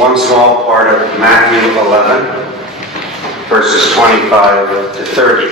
one small part of Matthew 11, verses 25 to 30.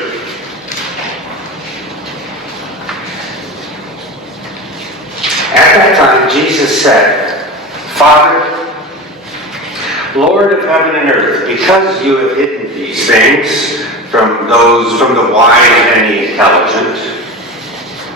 At that time, Jesus said, Father, Lord of heaven and earth, because you have hidden these things from the wise and the intelligent,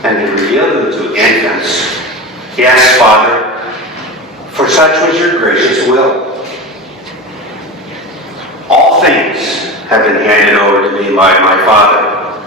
and you revealed them to infants. Yes, Father, for such was your gracious will. All things have been handed over to me by my Father,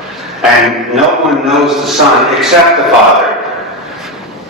and no one knows the Son except the Father,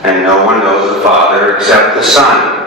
and no one knows the Father except the Son,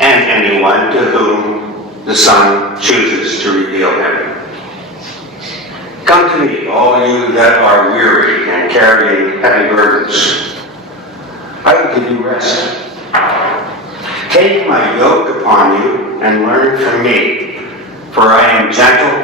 and anyone to whom the Son chooses to reveal him. Come to me, all you that are weary and carrying heavy burdens. I will give you rest. Take my yoke upon you and learn from me, for I am gentle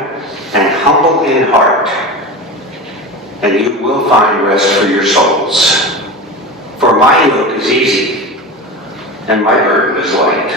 and humble in heart, and you will find rest for your souls. For my yoke is easy, and my burden is light.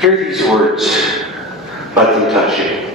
Hear these words, let them touch you.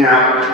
Now,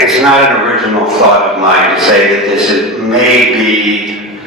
it's not an original thought of mine to say that this may be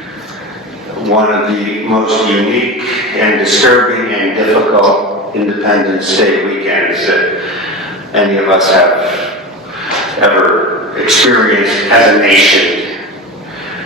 one of the most unique and disturbing and difficult Independence Day weekends that any of us have ever experienced as a nation.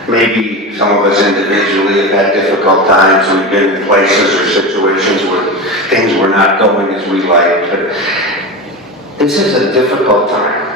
Maybe some of us individually have had difficult times. We've been in places or situations where things were not going as we liked. But this is a difficult time.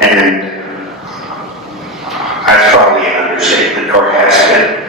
And that's probably an understatement, or has been.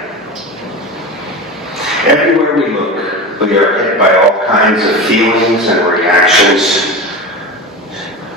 Everywhere we look, we are hit by all kinds of feelings and reactions.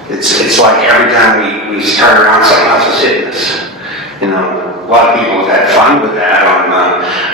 It's like every time we turn around, something else is hitting us. You know, a lot of people have had fun with that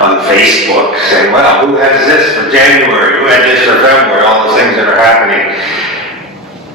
on Facebook, saying, well, who has this for January? Who had this for February? All the things that are happening.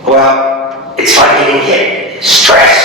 Well, it's like getting hit. Stress,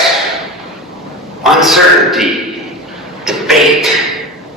uncertainty, debate,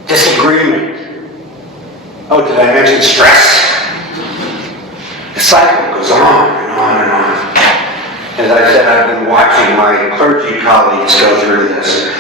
disagreement. Oh, did I mention stress? The cycle goes on and on and on. As I said, I've been watching my clergy colleagues go through this.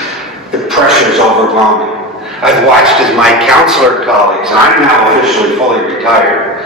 The pressure is overwhelming. I've watched as my counselor colleagues, and I'm now officially fully retired.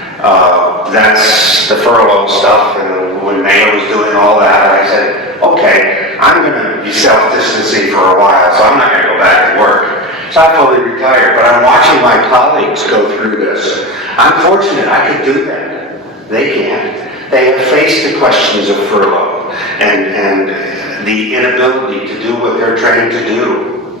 That's the furlough stuff, and when Mayo was doing all that, I said, okay, I'm going to be self-distancing for a while, so I'm not going to go back to work. So I'm fully retired, but I'm watching my colleagues go through this. I'm fortunate I could do that. They can't. They have faced the questions of furlough and the inability to do what they're trained to do.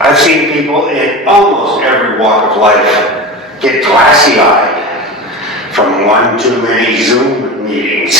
I've seen people in almost every walk of life get glassy-eyed from one too many Zoom meetings.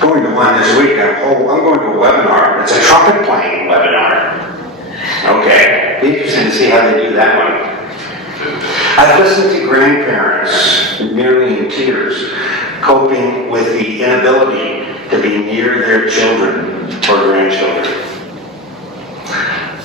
Going to one this week, I'm going to a webinar. It's a trumpet playing webinar. Okay, be interesting to see how they do that one. I've listened to grandparents, nearly in tears, coping with the inability to be near their children or grandchildren.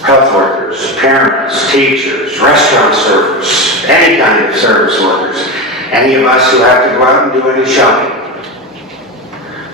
Health workers, parents, teachers, restaurant servers, any kind of service workers, any of us who have to go out and do any shopping.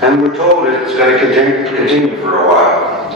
And we're told it's going to continue for a while.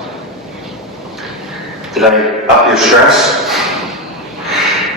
Did I up your stress?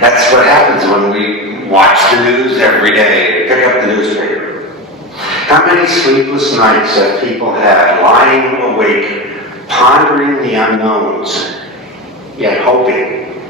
That's what happens when we watch the news every day, pick up the newspaper. How many sleepless nights have people had lying awake, pondering the unknowns, yet hoping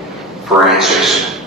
for answers?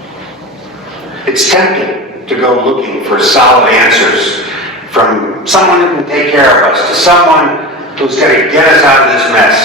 It's tempting to go looking for solid answers from someone who can take care of us, to someone who's going to get us out of this mess.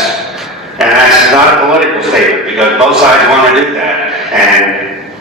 And that's not a political statement, because both sides want to do that. And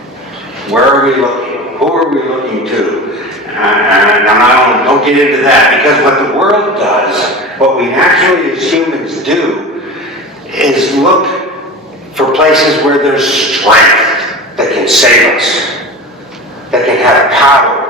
where are we looking? Who are we looking to? And don't get into that, because what the world does, what we naturally as humans do, is look for places where there's strength that can save us, that can have power,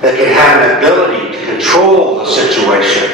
that can have an ability to control the situation.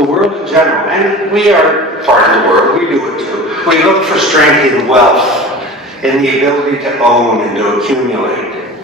The world in general, and we are part of the world, we do it too. We look for strength in wealth, in the ability to own and to accumulate.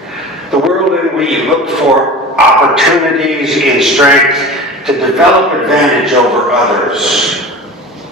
The world and we look for opportunities in strength to develop advantage over others,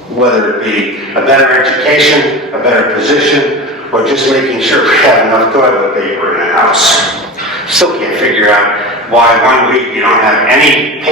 whether it be a better education, a better position, or just making sure we have enough toilet paper in the house. Still can't figure out why 1 week you don't have any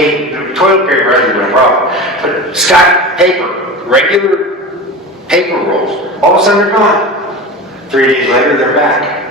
toilet paper hasn't been a problem. But Scott paper, regular paper rolls, all of a sudden they're gone. 3 days later they're back.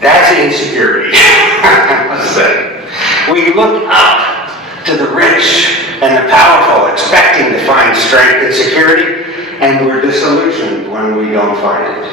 That's insecurity, I must say. We look up to the rich and the powerful, expecting to find strength and security, and we're disillusioned when we don't find it,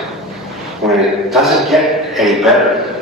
when it doesn't get any better.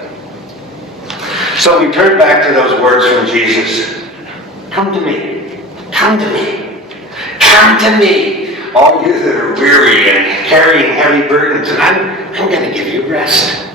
So we turn back to those words from Jesus. Come to me. Come to me. Come to me. All you that are weary and carrying heavy burdens, and I'm going to give you rest.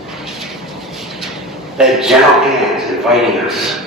That gentle hand inviting us.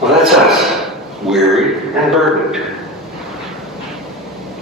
Well, that's us, weary and burdened.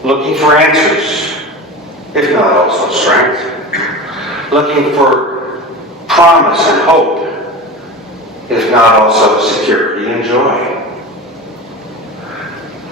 Looking for answers, if not also strength. Looking for promise and hope, if not also security and joy.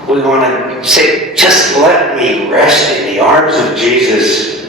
We want to say, just let me rest in the arms of Jesus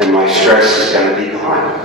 and my stress is going to be gone.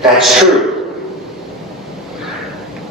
That's true,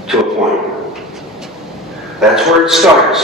to a point. That's where it starts.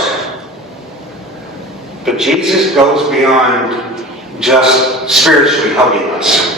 But Jesus goes beyond just spiritually hugging us.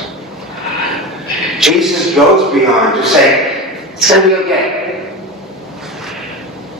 Jesus goes beyond just saying, it's going to be okay.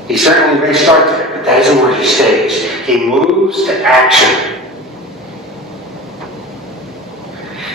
He certainly may start there, but that isn't where he stays. He moves to action.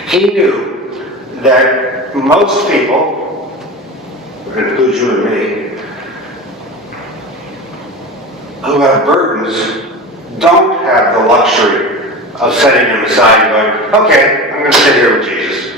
He knew that most people, include you and me, who have burdens, don't have the luxury of setting them aside and going, okay, I'm going to sit here with Jesus.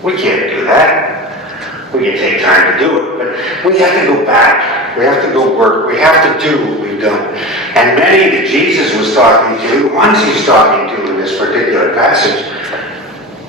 We can't do that. We can take time to do it, but we have to go back. We have to go work. We have to do what we've done. And many that Jesus was talking to, the ones he's talking to in this particular passage,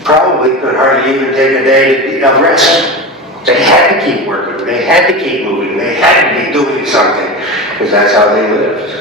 probably could hardly even take a day of rest. They had to keep working. They had to keep moving. They had to be doing something, because that's how they lived.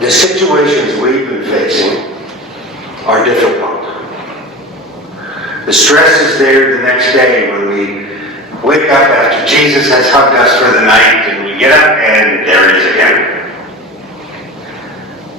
The situations we've been facing are difficult. The stress is there the next day when we wake up after Jesus has hugged us for the night, and we get up and there it is again.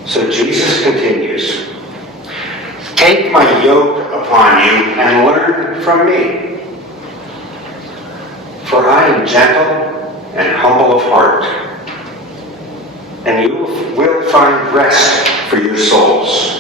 So Jesus continues, take my yoke upon you and learn from me. For I am gentle and humble of heart, and you will find rest for your souls.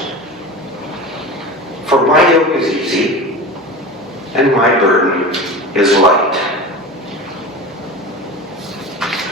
For my yoke is easy, and my burden is light.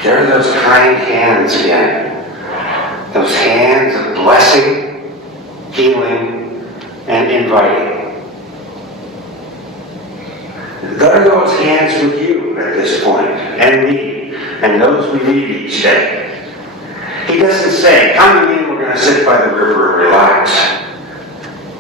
There are those kind hands again. Those hands of blessing, healing, and inviting. There are those hands with you at this point, and me, and those we meet each day. He doesn't say, come to me, we're going to sit by the river and relax.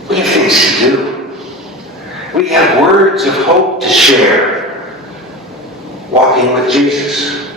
We have things to do. We have words of hope to share, walking with Jesus.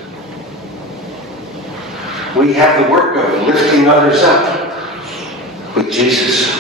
We have the work of lifting others up with Jesus.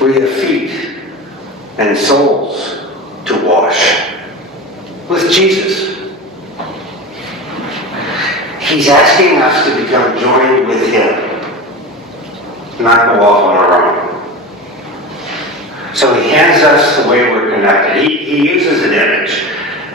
We have feet and souls to wash with Jesus. He's asking us to become joined with him, not go off on our own. So he hands us the way we're connected. He uses an image,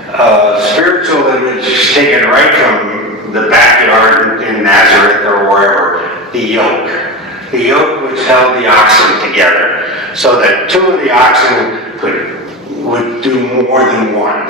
a spiritual image taken right from the backyard in Nazareth or wherever, the yoke. The yoke which held the oxen together, so that two of the oxen would do more than one.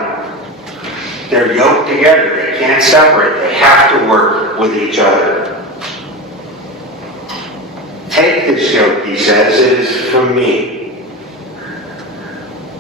They're yoked together. They can't separate. They have to work with each other. Take this yoke, he says, it is from me.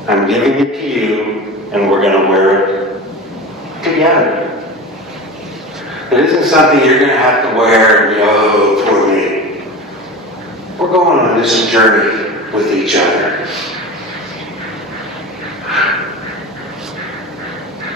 I'm giving it to you, and we're going to wear it together. It isn't something you're going to have to wear, for me. We're going on this journey with each other.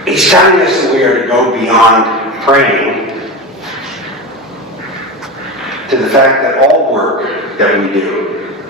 He's telling us that we are to go beyond praying to the fact that all work that we do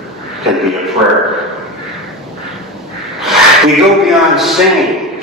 can be a prayer. We go beyond singing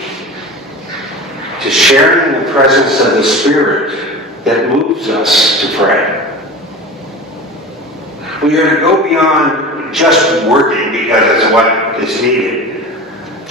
to sharing the presence of the Spirit that moves us to pray. We are to go beyond just working because it's what is needed,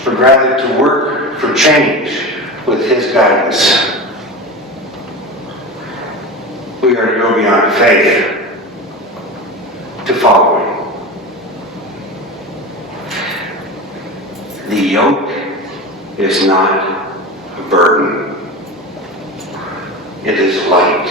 but rather to work for change with His guidance. We are to go beyond faith to following. The yoke is not a burden. It is light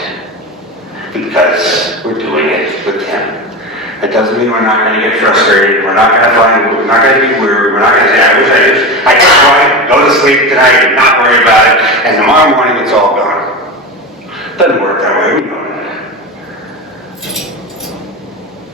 because we're doing it with Him. It doesn't mean we're not going to get frustrated. We're not going to be weary. We're not going to say, I just want to go to sleep tonight and not worry about it, and tomorrow morning it's all gone. It doesn't work that way, we know that.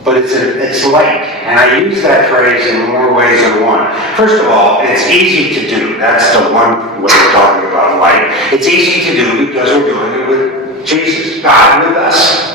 But it's light, and I use that phrase in more ways than one. First of all, it's easy to do. That's the one way we're talking about light. It's easy to do because we're doing it with Jesus, God with us.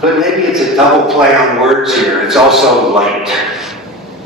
But maybe it's a double play on words here. It's also light.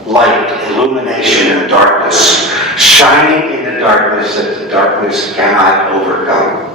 Light, illumination in darkness. Shining in the darkness that the darkness cannot overcome.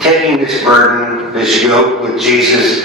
Taking this burden, this yoke with Jesus,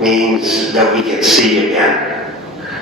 means that we can see again.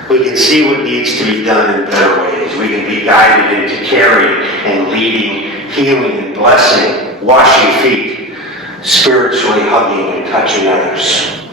We can see what needs to be done in better ways. We can be guided into caring and leading, healing and blessing, washing feet, spiritually hugging and touching others.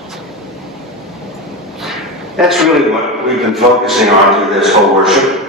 That's really what we've been focusing on through this whole worship.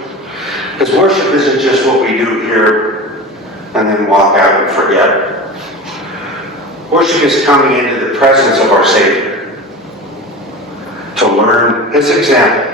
Because worship isn't just what we do here and then walk out and forget. Worship is coming into the presence of our Savior to learn His example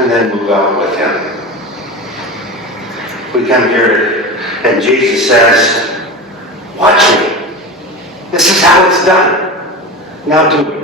and then move on with Him. We come here and Jesus says, watch me. This is how it's done. Now do it.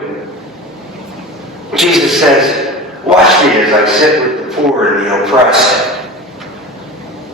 Jesus says, watch me as I sit with the poor and the oppressed.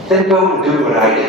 Then go and do what I do.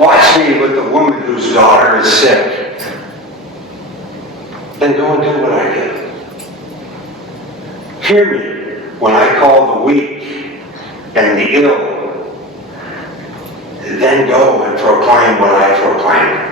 Watch me with the woman whose daughter is sick. Then go and do what I do. Hear me when I call the weak and the ill. Then go and proclaim what I proclaim.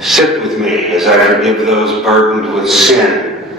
Sit with me as I forgive those burdened with sin.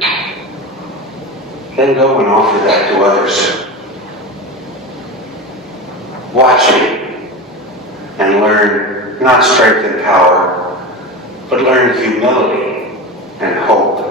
Then go and offer that to others. Watch me and learn not strength and power, but learn humility and hope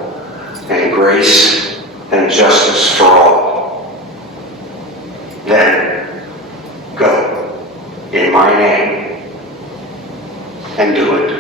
and grace and justice for all. Then go in my name and do it.